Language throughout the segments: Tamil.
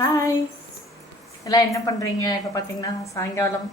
ஹாய், எல்லாம் என்ன பண்ணுறீங்க? இப்போ பார்த்தீங்கன்னா சாயங்காலம்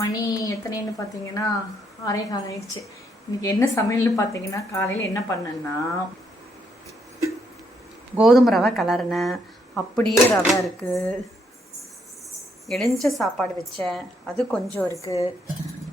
மணி எத்தனைன்னு பார்த்தீங்கன்னா 6:15 ஆயிடுச்சு. இன்றைக்கி என்ன சமையல்னு பார்த்தீங்கன்னா, காலையில் என்ன பண்ணேன்னா கோதுமை ரவை கலர்னேன். அப்படியே ரவை இருக்குது. எளிஞ்ச சாப்பாடு வச்சேன், அது கொஞ்சம் இருக்குது.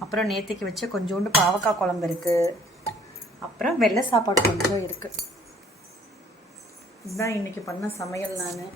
அப்புறம் நேற்றுக்கு வச்ச கொஞ்சோண்டு பாவக்காய் குழம்பு இருக்குது. அப்புறம் வெள்ளை சாப்பாடு கொஞ்சம் இருக்குது. இதுதான் இன்றைக்கி பண்ண சமையல். நான்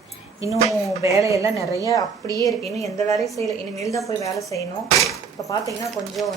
இன்னும் வேலையெல்லாம் நிறைய அப்படியே இருக்குது. இன்னும் எந்த வேலையும் செய்யலை. இனிமேல் தான் போய் வேலை செய்யணும். இப்போ பார்த்தீங்கன்னா கொஞ்சம்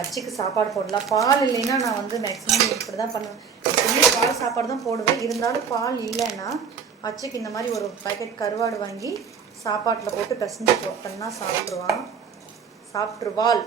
அச்சுக்கு சாப்பாடு போடலாம். பால் இல்லைன்னா நான் மேக்ஸிமம் இப்படி தான் பண்ணுவேன். எப்பவுமே பால் சாப்பாடு தான் போடுவேன். இருந்தாலும் பால் இல்லைன்னா அச்சுக்கு இந்த மாதிரி ஒரு பேக்கெட் கருவாடு வாங்கி சாப்பாட்டில் போட்டு பிசைஞ்சு போட்டோம்னா சாப்பிட்ருவாள்.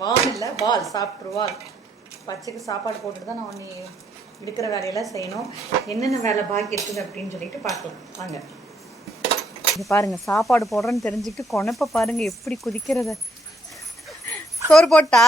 வான் இல்லை, வால் சாப்பிட்ருவாள். பச்சைக்கு சாப்பாடு போட்டுட்டு தான் நான் இருக்கிற வேலையெல்லாம் செய்யணும். என்னென்ன வேலை பாக்கி இருக்குது அப்படின்னு சொல்லிட்டு பார்க்கலாம் வாங்க. இது பாருங்கள், சாப்பாடு போடுறேன்னு தெரிஞ்சுக்கிட்டு கொணப்ப பாருங்கள் எப்படி குதிக்கிறத. சோறு போட்டா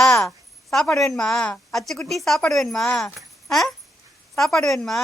சாப்பாடு வேணுமா? அச்சுக்குட்டி சாப்பாடு வேணுமா? சாப்பாடு வேணுமா?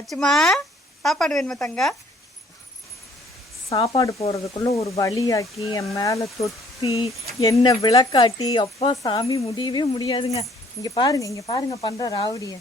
அச்சுமா சாப்பாடு வேணுமா தங்க? சாப்பாடு போடுறதுக்குள்ளே ஒரு வழியாக்கி என் மேலே தொட்டி என்ன விளக்காட்டி, அப்பா சாமி முடியவே முடியாதுங்க. இங்கே பாருங்கள் பண்ணுற ராவடியை.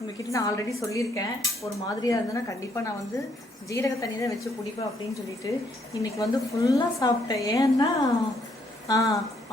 உங்ககிட்ட நான் ஆல்ரெடி சொல்லியிருக்கேன், ஒரு மாதிரியாக இருந்தேன்னா கண்டிப்பாக நான் ஜீரக தண்ணி தான் வச்சு குடிப்பேன் அப்படின்னு சொல்லிட்டு இன்றைக்கி ஃபுல்லாக சாப்பிட்டேன். ஏன்னா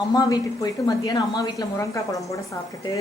அம்மா வீட்டுக்கு போயிட்டு மத்தியானம் அம்மா வீட்டில் முருங்கைக்காய் குழம்போட சாப்பிட்டுட்டு,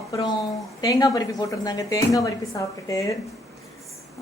அப்புறம் தேங்காய் பருப்பி போட்டிருந்தாங்க, தேங்காய் பருப்பி சாப்பிட்டுட்டு,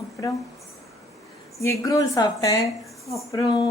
அப்புறம் எக் ரோல் சாப்பிட்டேன், அப்புறம்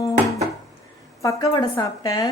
பக்கவடை சாப்பிட்டேன்.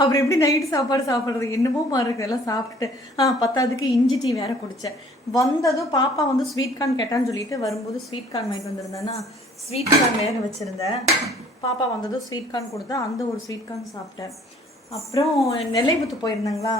அப்புறம் எப்படி நைட்டு சாப்பாடு சாப்பிட்றது என்னமோ மாதிரி எல்லாம் சாப்பிட்டுட்டு பத்தாவதுக்கு இஞ்சி டீ வேற குடித்தேன். வந்ததும் பாப்பா ஸ்வீட் கார்ன் கேட்டான்னு சொல்லிட்டு வரும்போது ஸ்வீட் கார்ன் வாங்கிட்டு வந்திருந்தேன்னா ஸ்வீட் கார்ன் வேக வச்சுருந்தேன். பாப்பா வந்ததும் ஸ்வீட் கார்ன் கொடுத்தா அந்த ஒரு ஸ்வீட் கார்ன் சாப்பிட்டேன். அப்புறம் நெல்லைபுத்து போயிருந்தாங்களா,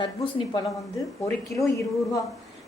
தர்பூசணி பழம் 1 கிலோ 20 ரூபா.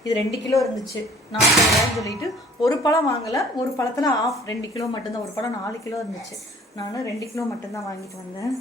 இது 2 கிலோ இருந்துச்சு, 40 ரூபான்னு சொல்லிட்டு ஒரு பழம் வாங்கலை. ஒரு பழத்தில் 2 கிலோ மட்டும்தான். ஒரு பழம் 4 கிலோ இருந்துச்சு. நான் 2 கிலோ மட்டும்தான் வாங்கிட்டு வந்தேன்.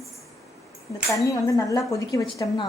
இந்த தண்ணி நல்லா கொதிக்க வச்சிட்டோம்னா,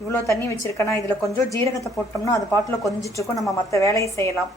இவ்வளோ தண்ணி வச்சுருக்கேன்னா இதில் கொஞ்சம் ஜீரகத்தை போட்டோம்னா அது பாட்டில் கொதிச்சிட்ருக்கும். நம்ம மற்ற வேலையை செய்யலாம்.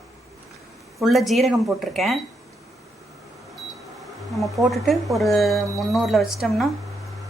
உள்ள ஜீரகம் போட்டிருக்கேன். நம்ம போட்டுட்டு ஒரு 300ல் வச்சிட்டோம்னா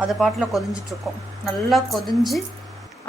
அது பாட்டில் கொதிஞ்சிட்ருக்கும். நல்லா கொதிஞ்சு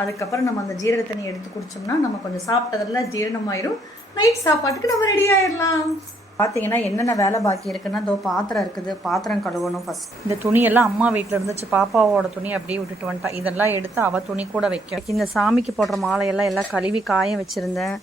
அதுக்கப்புறம் நம்ம அந்த ஜீரக தண்ணி எடுத்து குடித்தோம்னா நம்ம கொஞ்சம் சாப்பிட்டதெல்லாம் ஜீரணமாயிரும். நைட் சாப்பாட்டுக்கு நம்ம ரெடி ஆயிடலாம். பார்த்தீங்கன்னா என்னென்ன வேலை பாக்கி இருக்குன்னா, பாத்திரம் இருக்குது, பாத்திரம் கழுவணும். ஃபஸ்ட் இந்த துணியெல்லாம் அம்மா வீட்டில் இருந்துச்சு, பாப்பாவோட துணி அப்படியே விட்டுட்டு வந்துட்டா. இதெல்லாம் எடுத்து அவள் துணி கூட வைக்க. இந்த சாமிக்கு போடுற மாலையெல்லாம் கழுவி காய வச்சுருந்தேன்.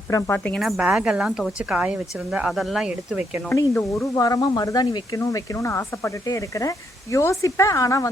அப்புறம் பார்த்தீங்கன்னா பேக்கெல்லாம் துவைச்சி காய வச்சுருந்தேன், அதெல்லாம் எடுத்து வைக்கணும். இந்த ஒரு வாரமாக மருதாணி வைக்கணும்னு ஆசைப்பட்டுட்டே இருக்கிறேன். யோசிப்பேன், ஆனால்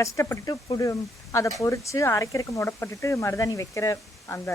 கஷ்டப்பட்டுட்டு அதை பொறிச்சு அரைக்கிறதுக்கு முடப்பட்டுட்டு மருதாணி வைக்கிற அந்த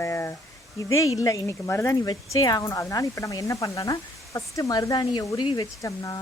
இதே இல்லை. இன்றைக்கி மருதாணி வச்சே ஆகணும். அதனால் இப்போ நம்ம என்ன பண்ணலான்னா, ஃபஸ்ட்டு மருதாணியை உருவி வச்சிட்டோம்னா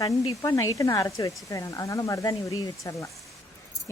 கண்டிப்பாக நைட்டு நான் அரைச்சி வச்சுக்குவேன் நான். அதனால் மருதாணி உருவி வச்சிடலாம்.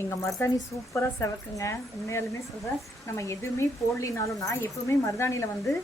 எங்கள் மருதாணி சூப்பராக செவக்குங்க. உண்மையாலுமே சொல்கிறேன், நம்ம எதுவுமே போடலினாலும் நான் எப்போவுமே மருதாணியில்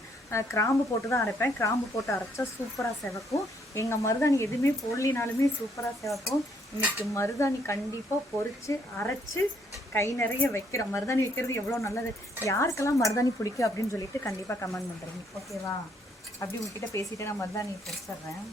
கிராம்பு போட்டு தான் அரைப்பேன். கிராம்பு போட்டு அரைச்சா சூப்பராக செவக்கும். எங்கள் மருதாணி எதுவுமே போடலினாலுமே சூப்பராக செவக்கும். இன்றைக்கி மருதாணி கண்டிப்பாக பொறிச்சு அரைச்சி கை நிறைய வைக்கிறோம். மருதாணி வைக்கிறது எவ்வளோ நல்லது. யாருக்கெல்லாம் மருதாணி பிடிக்கும் அப்படின்னு சொல்லிட்டு கண்டிப்பாக கமெண்ட் பண்ணுறேன். ஓகேவா? அப்படி உங்ககிட்ட பேசிவிட்டு நான் மருதாணியை பொறிச்சிட்றேன்.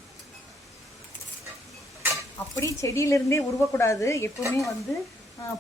அப்படி செடியிலேருந்தே உருவக்கூடாது, எப்பவுமே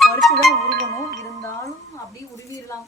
பறித்து தான் உருவணும். இருந்தாலும் அப்படியே உருவிடலாம்.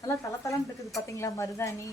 நல்லா தளத்தளன்னு இருக்குது பார்த்தீங்களா மருதாணி.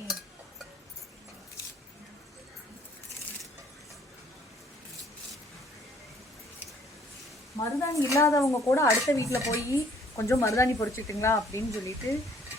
மருதாணி இல்லாதவங்க கூட அடுத்த வீட்டில் போய் கொஞ்சம் மருதாணி பொறிச்சிட்டுங்களா அப்படின்னு சொல்லிட்டு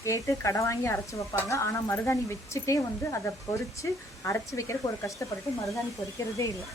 கேட்டு கடை வாங்கி அரைச்சி வைப்பாங்க. ஆனால் மருதாணி வச்சுட்டே அதை பொறிச்சு அரைச்சி வைக்கிறதுக்கு ஒரு கஷ்டப்பட்டு மருதாணி பொறிக்கிறதே இல்லை.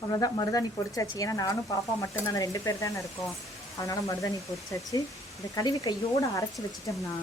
அவ்வளோதான், மருதாணி பொறிச்சாச்சு. ஏன்னா நானும் பாப்பா மட்டும்தான், 2 பேர் தானே இருக்கோம். அதனால் மருதாணி பொறிச்சாச்சு. அதை கழுவி கையோடு அரைச்சி வச்சுட்டோம்னா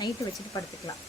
நைட்டு வச்சுட்டு படுத்துக்கலாம்.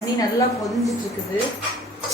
தண்ணி நல்லா கொதிஞ்சிட்ருக்குது.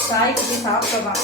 சாய்க்கு போய் சாப்பிடலாம்.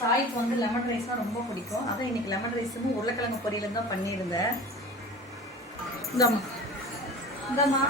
சாய்க்கு லெமன் ரைஸ்னால் ரொம்ப பிடிக்கும். அதான் இன்றைக்கி லெமன் ரைஸும் உருளைக்கிழங்கு பொரியலும் தான் பண்ணியிருந்தேன். இந்தாம்மா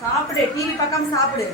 சாப்பிடு, டிவி பார்க்காம சாப்பிடு.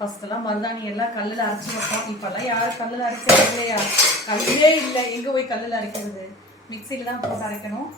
ஃபஸ்ட்டெல்லாம் மருதாணி எல்லாம் கல்லில் அரைச்சி வைப்போம். இப்போல்லாம் யாரும் கல்லில் அரைக்கிறது இல்லையா? கல்லே இல்லை, எங்கே போய் கல்லில் அரைக்கிறது? மிக்சியில் தான் போட்டு அரைக்கணும்.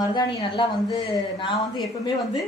மருதாணி நல்லா வந்து நான் வந்து எப்பவுமே வந்து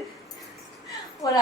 ஒரு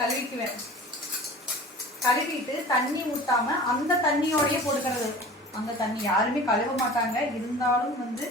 கழுவிக்குவேன். கழுவிட்டு தண்ணி ஊற்றாமல் அந்த தண்ணியோடையே போட்டுக்கிறது. அந்த தண்ணி யாருமே கழுவ மாட்டாங்க, இருந்தாலும் வந்து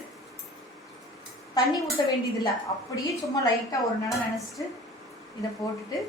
தண்ணி ஊற்ற வேண்டியதில்லை. அப்படியே சும்மா லைட்டாக ஒரு நேரம் நினச்சிட்டு இதை போட்டுட்டு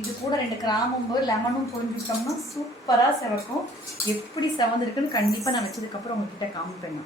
இது கூட 2 கிராம்பு லெமனும் புரிஞ்சுட்டோம்னா சூப்பராக செவக்கும். எப்படி செவந்திருக்குன்னு கண்டிப்பாக நான் வச்சதுக்கப்புறம் உங்ககிட்ட காமிப்பேன்.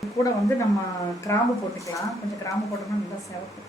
இது கூட வந்து நம்ம கிராம்பு போட்டுக்கலாம். கொஞ்சம் கிராம்பு போட்டோம்னா நல்லா செவக்கும்.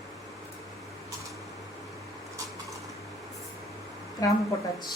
கிராம்பு போட்டாச்சு.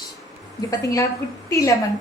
இங்கே பார்த்தீங்களா குட்டி லெமன்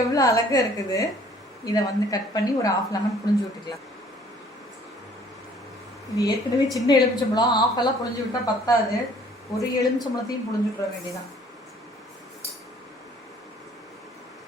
எவ்வளோ அழகாக இருக்குது. இதை வந்து கட் பண்ணி ஒரு 1/2 லெமன் புழிஞ்சு விட்டுக்கலாம். இது ஏற்கனவே சின்ன எலுமிச்சம்பழம், 1/2 எல்லாம் புழிஞ்சு விட்டால் பத்தாது. ஒரு எலுமிச்சம்பழத்தையும் புழிஞ்சு விட்டுற வேண்டியதான்.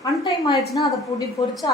அன்டைம் ஆயிடுச்சுன்னா அதை பொறிச்சு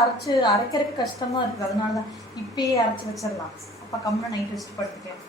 அரைக்கிறதுக்கு கஷ்டமாக இருக்குது. அதனால தான் இப்பயே அரைச்சி வச்சிடலாம். அப்போ கம்முன்னு நைட் ரெஸ்ட் படுத்துக்கலாம்.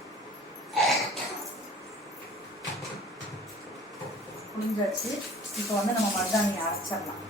புழிஞ்சாச்சு. இப்போ வந்து நம்ம மருதாணியை அரைச்சிடலாம்.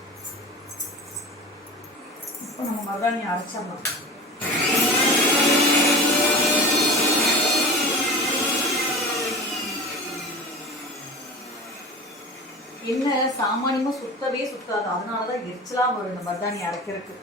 என்ன சாமானியமா சுத்தவே சுத்தாது. அதனாலதான் எரிச்சலாம் வரும் இந்த மருதாணி அரைக்கிறதுக்கு.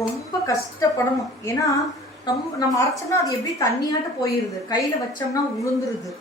ரொம்ப கஷ்டப்படணும். ஏன்னா நம்ம அரைச்சோம்னா அது எப்படி தண்ணியாட்ட போயிருது, கையில வச்சோம்னா உளுந்துருது.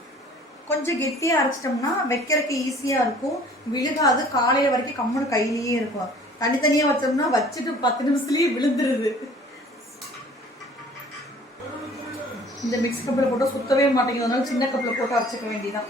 கொஞ்சம் கெட்டியா அரைச்சிட்டோம்னா வைக்கிறதுக்கு ஈஸியா இருக்கும், விழுகாது. காலையில வரைக்கும் கம்முன்னு கையிலேயே இருக்கும். தனித்தனியா வச்சோம்னா வச்சுட்டு 10 நிமிஷத்துலயே விழுந்துருது. இந்த மிக்ஸ் கப்பில் போட்டால் சுத்தவே மாட்டேங்குது. அதனால சின்ன கப்பில் போட்டு அரைச்சிக்க வேண்டியதான்.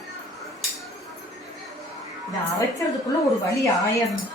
இதை அரைக்கிறதுக்குள்ள ஒரு வழி ஆயிரணும்.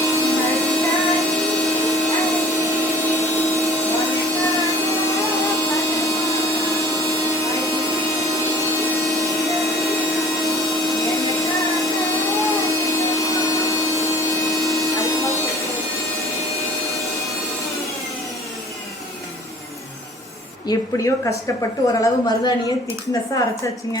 எப்படியோ கஷ்டப்பட்டு ஓரளவு மருதாணியை திக்னஸாக அரைச்சாச்சுங்க.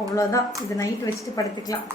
அவ்வளோதான். இது நைட்டு வச்சுட்டு படுத்துக்கலாம்.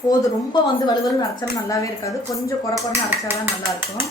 போதும். ரொம்ப வந்து வலுவலுன்னு அரைச்சாலும் நல்லாவே இருக்காது. கொஞ்சம் குறன்னு அரைச்சாதான் நல்லாயிருக்கும்.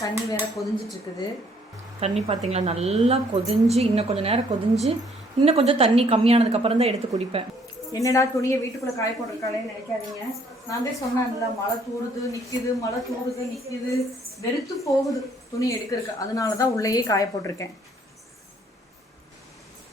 தண்ணி வேற கொதிஞ்சிட்ருக்குது. தண்ணி பார்த்தீங்களா நல்லா கொதிஞ்சு, இன்னும் கொஞ்சம் நேரம் கொதிஞ்சு, இன்னும் கொஞ்சம் தண்ணி கம்மியானதுக்கப்புறம் தான் எடுத்து குடிப்பேன். என்னடா துணியை வீட்டுக்குள்ளே காய போட்டிருக்காளேன்னு நினைக்காதீங்க. நான் தான் சொன்னேன்ல, மழை தூடுது நிற்கிது, மழை தூடுது நிற்கிது, வெறுத்து போகுது துணி எடுக்கிறதுக்கு. அதனால தான் உள்ளேயே காய போட்டிருக்கேன்.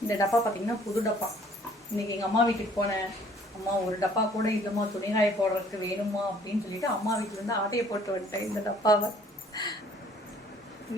இந்த டப்பா பார்த்தீங்கன்னா புது டப்பா. இன்றைக்கி எங்கள் அம்மா வீட்டுக்கு போனேன். அம்மா ஒரு டப்பா கூட இல்லைம்மா துணி காய போடுறதுக்கு வேணுமா அப்படின்னு சொல்லிட்டு அம்மா வீட்டிலேருந்து ஆட்டையை போட்டு வந்துட்டேன் இந்த டப்பாவை.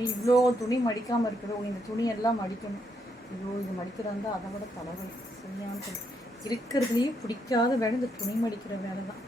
இவ்வளோ துணி மடிக்காமல் இருக்குது. இந்த துணியெல்லாம் மடிக்கணும். ஐயோ, இது மடிக்கிறாங்க அதை விட தலைவலி சரியான சொல்லி. இருக்கிறதுலேயே பிடிக்காத வேலை இந்த துணி மடிக்கிற வேலை தான்.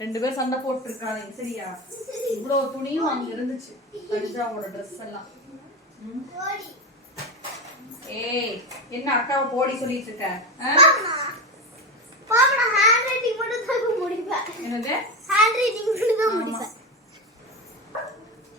2 பேர் சண்டை போட்டுருக்காங்க சரியா? இவ்வளோ துணியும் அங்கே இருந்துச்சு, கவிதாவோட ட்ரெஸ் எல்லாம். என்ன அக்காவை போடி சொல்லிட்டு இருக்க?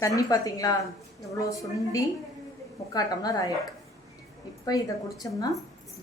தண்ணி பார்த்தீங்களா எவ்வளோ சுண்டி 3/4 டம்ளர் ஆயிருக்கு. இப்போ இதை குடித்தோம்னா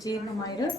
ஜீரணமாயிடும்.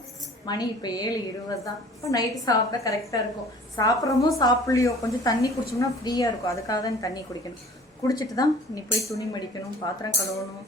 மணி இப்போ 7:20 தான். இப்போ நைட்டு சாப்பிட்டா கரெக்டாக இருக்கும். சாப்பிட்றமோ சாப்பிட்லையோ கொஞ்சம் தண்ணி குடிச்சோம்னா ஃப்ரீயாக இருக்கும். அதுக்காக தான் தண்ணி குடிக்கணும். குடிச்சிட்டு தான் நீ போய் துணி மடிக்கணும், பாத்திரம் கழுவணும்,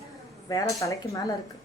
வேலை தலைக்கு மேலே இருக்குது.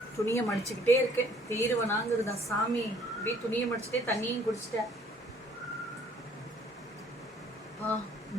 துணியை மடிச்சுக்கிட்டே இருக்கேன். தீருவனாங்கிறதா சாமி. இப்படியே துணியை மடிச்சுட்டே தண்ணியும் குடிச்சிட்டேன்.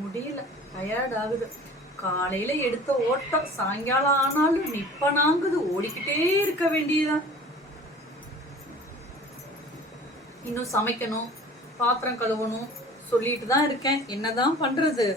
முடியல, டயர்ட் ஆகுது. காலையில எடுத்த ஓட்டம் சாயங்காலம் ஆனாலும் நிப்பனாங்குது. ஓடிக்கிட்டே இருக்க வேண்டியதுதான். இன்னும் சமைக்கணும், பாத்திரம் கழுவணும் சொல்லிட்டு தான் இருக்கேன். என்னதான் பண்றது?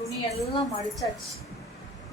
துணி எல்லாம் மடிச்சாச்சு.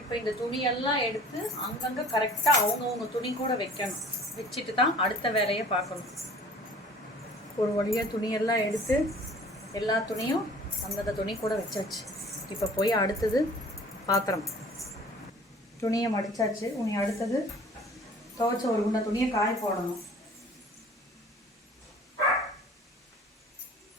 இப்போ இந்த துணியெல்லாம் எடுத்து அங்கங்கே கரெக்டாக அவங்கவுங்க துணி கூட வைக்கணும். வச்சுட்டு தான் அடுத்த வேலையை பார்க்கணும். ஒரு வழியாக துணியெல்லாம் எடுத்து எல்லா துணியும் அந்தந்த துணி கூட வச்சாச்சு. இப்போ போய் அடுத்தது பாத்திரம். துணியை மடிச்சாச்சு. உன்னை அடுத்தது துவைச்ச ஒரு உன்ன துணியை காய போடணும்.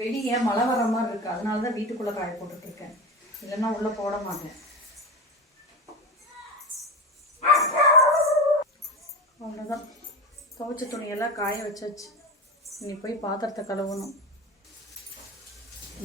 வெளியே மழை வர மாதிரி இருக்குது. அதனால தான் வீட்டுக்குள்ளே காய போட்டுட்ருக்கேன். இல்லைன்னா உள்ளே போட மாட்டேன். அவ்வளோதான், துவைச்ச துணியெல்லாம் காய வச்சாச்சு. இனி போய் பாத்திரத்தை கழுவணும்.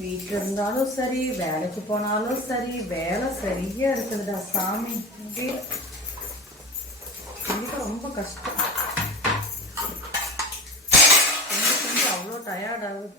வீட்டில் இருந்தாலும் சரி, வேலைக்கு போனாலும் சரி, வேலை சரியாக இருக்குதுடா சாமி. கண்டிப்பாக ரொம்ப கஷ்டம். கொஞ்சம் அவ்வளோ டயர்ட் ஆகுது.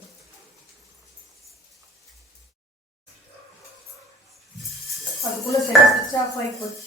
அதுக்குள்ளே செல்ல சுவிட்ச் ஆஃப் ஆகி போச்சு.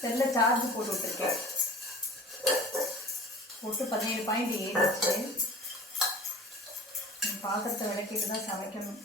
செல்லை சார்ஜ் போட்டு விட்டுருக்கேன். போட்டு 17 ஏறிச்சு. பாத்திரத்தை விளக்கிட்டு தான் சமைக்கணும்.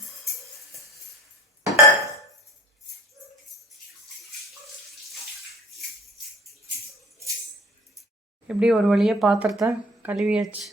எப்படி ஒரு வழியாக பாத்திரத்தை கழுவியாச்சு.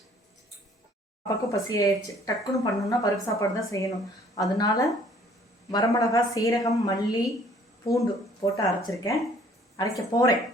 பக்கம் பசி ஆயிடுச்சு. டக்குன்னு பண்ணணும்னா பருப்பு சாப்பாடு தான் செய்யணும். அதனால வரமிளகா, சீரகம், மல்லி, பூண்டு போட்டு அரைச்சிருக்கேன். அரைக்க போகிறேன்.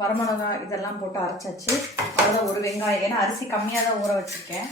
வரமிளகா இதெல்லாம் போட்டு அரைச்சாச்சு. அவ்வளோதான். ஒரு வெங்காயம், ஏன்னா அரிசி கம்மியாக தான் ஊற வச்சுருக்கேன்.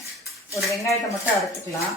ஒரு வெங்காயத்தை மட்டும் அரைச்சிக்கலாம்.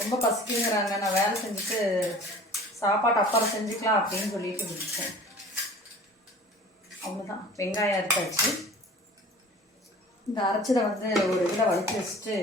ரொம்ப பசிக்குங்கிறாங்க. நான் வேலை செஞ்சுட்டு சாப்பாட்டு அப்புறம் செஞ்சுக்கலாம் அப்படின்னு சொல்லிட்டு விட்டுட்டேன். அவ்வளோதான். வெங்காயம் அரைச்சாச்சு. இந்த அரைச்சதை ஒரு இதில் வலிச்சு வச்சுட்டு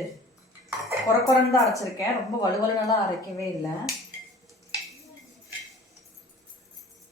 குறைன்னு தான் அரைச்சிருக்கேன். ரொம்ப வலுவலுன்னெல்லாம் அரைக்கவே இல்லை.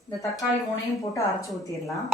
இந்த தக்காளி 3ஐயும் போட்டு அரைச்சி ஊற்றிடலாம்.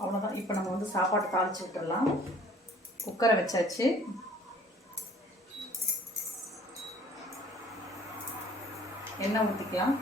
அவ்வளோதான். இப்போ நம்ம சாப்பாட்டை தாளித்து விட்டுடலாம். குக்கரை வச்சாச்சு. எண்ணெய் ஊற்றிக்கலாம்.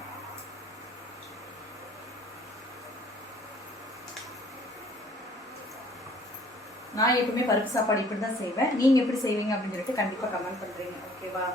நான் எப்பவுமே பருப்பு சாப்பாடு இப்படி தான் செய்வேன். நீங்கள் எப்படி செய்வீங்க அப்படின்னு சொல்லிட்டு கண்டிப்பாக கமெண்ட் பண்ணுறீங்க. ஓகேவா?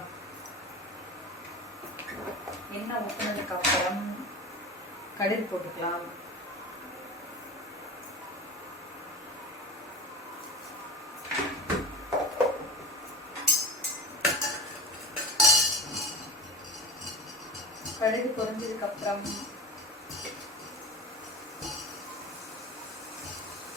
எண்ணெய் ஊற்றினதுக்கப்புறம் கடுகு போட்டுக்கலாம். கடுகு பொரிஞ்சதுக்கப்புறம்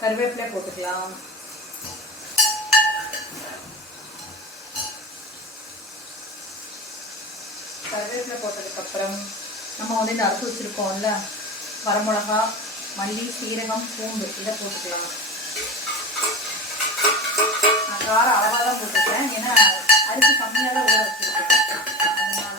கருவேப்பிலை போட்டுக்கலாம். கருவேப்பிலை போட்டதுக்கப்புறம் நம்ம இந்த அரைச்சி வச்சுருக்கோம்ல வரமிளகா, மல்லி, சீரகம், பூண்டு இதை போட்டுக்கலாம். நான் காரம் அளவாக தான் போட்டுருக்கேன். ஏன்னா அரிசி கம்மியாக தான் ஊற வச்சுருக்கேன். அதனால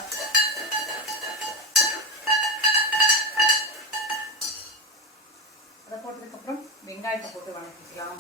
அதை போட்டதுக்கப்புறம் வெங்காயத்தை போட்டு வதக்கிக்கலாம்.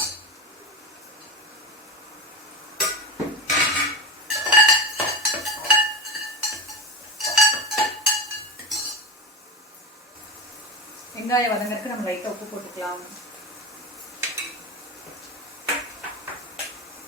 வெங்காயம் வதங்கிறதுக்கு நம்ம லைட்டாக உப்பு போட்டுக்கலாம்.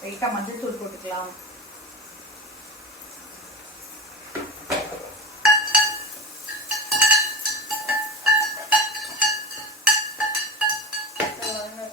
லைட்டாக மஞ்சள் தூள் போட்டுக்கலாம்.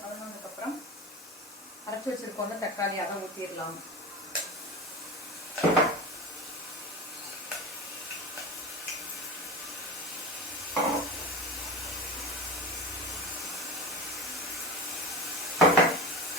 வதங்கினதுக்கப்புறம் அரைச்சி வச்சிருக்கோம் தக்காளி, அதை ஊற்றிடலாம்.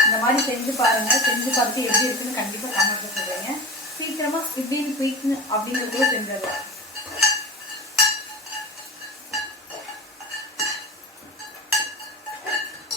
இந்த மாதிரி செஞ்சு பாருங்க. செஞ்சு பார்த்து எப்படி இருக்குன்னு கண்டிப்பாக கமெண்ட்ல சொல்றீங்க. சீக்கிரமா இப்படின்னு குயிக்னு அப்படிங்கிறது செஞ்சிடலாம்.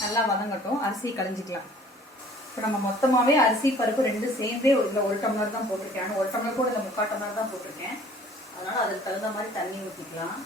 நல்லா வதங்கட்டும். அரிசி களைஞ்சிக்கலாம். இப்போ நம்ம மொத்தமாகவே அரிசி பருப்பு ரெண்டு சேர்ந்தே இதில் 1 டம்ளர் தான் போட்டிருக்கேன். ஆனால் 1 டம்ளர் கூட இல்லை, 3/4 டம்ளர் தான் போட்டிருக்கேன். அதனால அதுக்கு தகுந்த மாதிரி தண்ணி ஊற்றிக்கலாம்.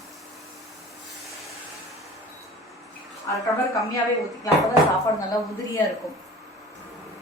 1/2 டம்ளர் கம்மியாகவே ஊற்றிக்கலாம். அப்போ தான் சாப்பாடு நல்லா உதிரியாக இருக்கும்.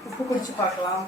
உப்பு குடிச்சு பார்க்கலாம்.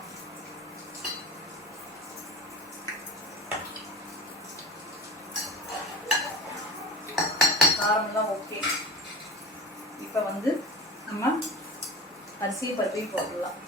காரம்லாம் ஓகே. இப்போ நம்ம அரிசி பருப்பையும் போடலாம்.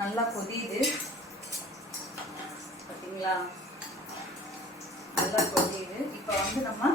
நல்லா கொதியுது பார்த்தீங்களா? நல்லா கொதியுது. இப்போ நம்ம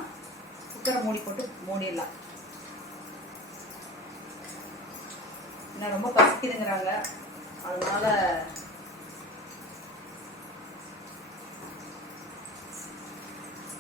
குக்கரை மூடி போட்டு மூடிடலாம். ஏன்னா ரொம்ப பசிக்குதுங்கிறாங்க. அதனால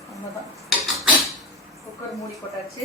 நம்மதான் குக்கர் மூடி போட்டாச்சு.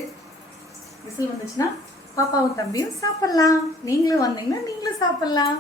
விசில் வந்துச்சுன்னா பாப்பாவும் தம்பியும் சாப்பிட்லாம். நீங்களும் வந்தீங்கன்னா நீங்களும் சாப்பிட்லாம்.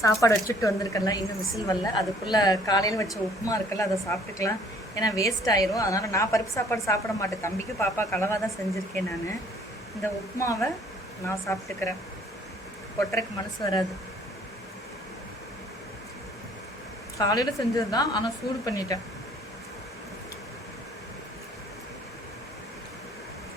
சாப்பாடு வச்சுட்டு வந்திருக்கல, இன்னும் விசில் வரல. அதுக்குள்ளே காலையில் வச்ச உப்புமா இருக்குல்ல, அதை சாப்பிட்டுக்கலாம். ஏன்னா வேஸ்ட் ஆயிரும். அதனால் நான் பருப்பு சாப்பாடு சாப்பிட மாட்டேன். தம்பிக்கு பாப்பா கலவாக தான் செஞ்சுருக்கேன். நான் இந்த உப்புமாவை நான் சாப்பிட்டுக்கிறேன். கொட்டுறதுக்கு மனசு வராது. காலையில் செஞ்சது தான், ஆனால் சூடு பண்ணிட்டேன்.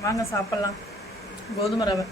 வாங்க சாப்பிட்லாம். கோதுமை ரவை.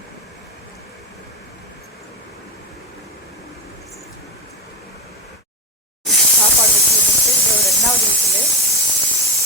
சாப்பாடு வச்சு வச்சுட்டு இது ஒரு 2வது விசில்.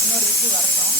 இன்னொரு விசில் வரட்டும்.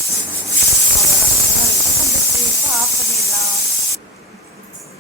அவ்வளோதான். 3வது விசில் வந்துச்சு. இப்போ ஆஃப் பண்ணிடலாம்.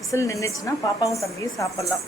விசில் நின்றுச்சுன்னா பாப்பாவும் தம்பியும் சாப்பிட்லாம்.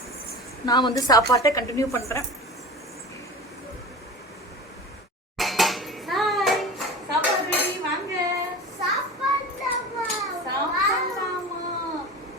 நான் வந்து சாப்பாட்டை கண்டினியூ பண்ணுறேன்.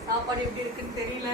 சாப்பாடு எப்படி இருக்குன்னு தெரியல.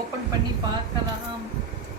ஓப்பன் பண்ணி பார்க்கலாம்.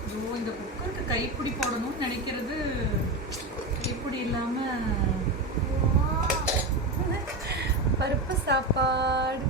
ஐயோ, இந்த குக்கருக்கு கைப்பிடி போடணும்னு நினைக்கிறது கைப்பிடி இல்லாம பருப்பு சாப்பாடு.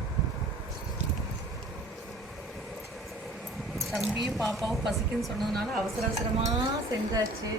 தம்பியும் பாப்பாவும் பசிக்குன்னு சொன்னதுனால அவசர அவசரமா செஞ்சாச்சு.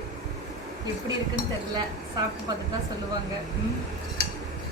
எப்படி இருக்குன்னு தெரியல. சாப்பிட்டு பார்த்து தான் சொல்லுவாங்க.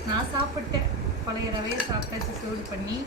நான் சாப்பிட்டேன். பழைய ரவையை சாப்பிட்டாச்சு சூடு பண்ணி.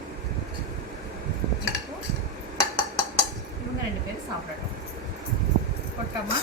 இப்போ இவங்க 2 பேரும் சாப்பிடட்டும். கொட்டமா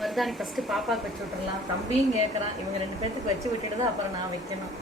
மருதாணி ஃபஸ்ட்டு பாப்பாவுக்கு வச்சு விட்டுறலாம். தம்பியும் கேட்குறான். இவங்க 2 பேர்த்துக்கு வச்சு விட்டுட்டு தான் அப்புறம் நான் வைக்கணும்.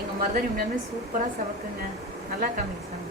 எங்கள் மருதாணி உண்மையுமே சூப்பராக சவக்குங்க. நல்லா காமிச்சாங்க.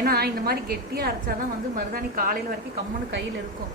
ஏன்னா இந்த மாதிரி கெட்டியாக அரைச்சாதான் வந்து மருதாணி காலையில் வரைக்கும் கம்முன்னு கையில் இருக்கும்.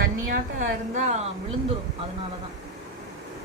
தண்ணியாட்ட இருந்தால் விழுந்துடும். அதனால தான்.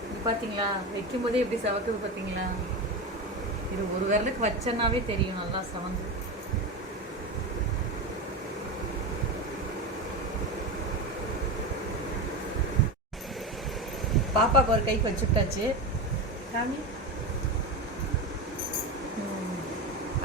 இது பார்த்தீங்களா, வைக்கும்போதே எப்படி சவக்குது பார்த்தீங்களா. இது ஒரு விரலுக்கு வச்சனாவே தெரியும் நல்லா சவந்து. பாப்பாவுக்கு ஒரு கைக்கு வச்சுட்டாச்சு. காமி.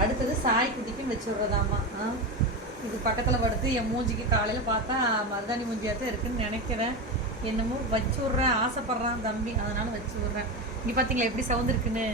அடுத்தது சாய் குட்டிக்கும் வச்சு விட்றதாமா. இது பக்கத்தில் படுத்து என் மூஞ்சிக்கு காலையில் பார்த்தா மருதாணி மூஞ்சியாக தான் இருக்குன்னு நினைக்கிறேன். என்னமோ வச்சு விட்றேன். ஆசைப்பட்றான் தம்பி, அதனால் வச்சு விட்றேன். இங்கே பார்த்தீங்களா எப்படி சவுந்துருக்குன்னு.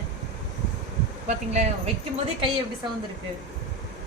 பார்த்தீங்களா, வைக்கும் போதே கை எப்படி சவுந்துருக்கு.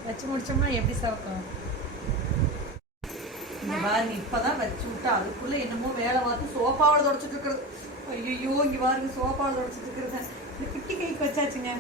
வச்சு முடிச்சோம்னா எப்படி சவக்கும். இங்கே பாருங்க, இப்போ தான் வச்சு விட்டா அதுக்குள்ளே என்னமோ வேலை பார்த்து சோஃபாவோட தொடச்சிட்டு இருக்கிறது. ஐயோ, இங்கே பாருங்க சோஃபாவோட தொடச்சிட்டு இருக்கிறது. இந்த குட்டி கைக்கு வச்சாச்சுங்க.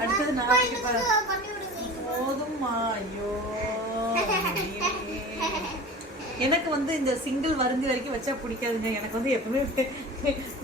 அடுத்தது நான் போதும்மா. ஐயோ, எனக்கு வந்து இந்த சிங்கிள் வருந்தி வரைக்கும் வச்சா பிடிக்காதுங்க. எனக்கு வந்து எப்பவுமே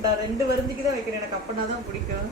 நான் 2 வருந்திக்கு தான் வைக்கிறேன். எனக்கு அப்பனா தான் பிடிக்கும்.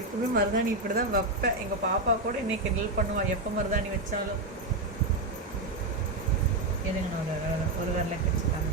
எப்பவுமே மருதாணி இப்படி தான் வைப்பேன். எங்கள் பாப்பா கூட இன்னைக்கு கிண்டல் பண்ணுவாள் எப்போ மருதாணி வச்சாலும். எதுங்க நான் ஒரு வரல வச்சுக்காங்க.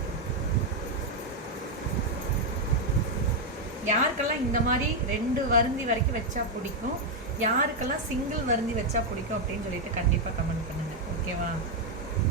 யாருக்கெல்லாம் இந்த மாதிரி 2 வருந்தி வரைக்கும் வச்சா பிடிக்கும், யாருக்கெல்லாம் சிங்கிள் வருந்தி வச்சா பிடிக்கும் அப்படின்னு சொல்லிட்டு கண்டிப்பாக கமெண்ட் பண்ணுங்க. ஓகேவா.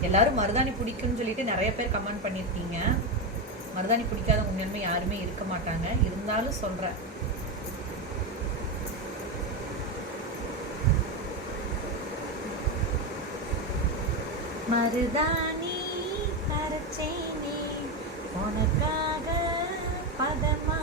எல்லாரும் மருதாணி பிடிக்கும்னு சொல்லிட்டு நிறைய பேர் கமெண்ட் பண்ணியிருக்கீங்க. மருதாணி பிடிக்காத உண்மையுமே யாருமே இருக்க மாட்டாங்க. இருந்தாலும் சொல்கிறேன். மருதாணி கரச்சேனே உனக்காக பதமா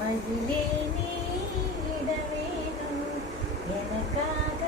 மகிழேனே இட வேணும் எனக்காக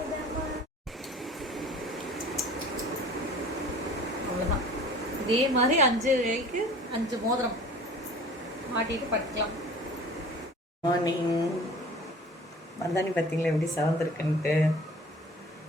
இதமா. அவ்வளோதான். இதே மாதிரி 5 கைக்கு 5 மோதிரம் மாட்டிட்டு படுக்கலாம். மார்னிங். மருதாணி பார்த்தீங்களா எப்படி சவந்திருக்குன்ட்டு.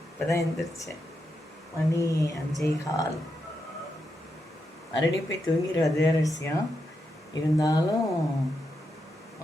இப்போ தான் எழுந்திரிச்சேன். மணி 5:15. மறுபடியும் போய் தூங்கிடுவேன், அது வேறு விஷயம். இருந்தாலும்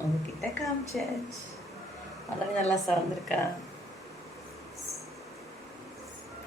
உங்ககிட்ட காமிச்சாச்சு. மறுபடியும் நல்லா சவந்திருக்கா.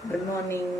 Good morning.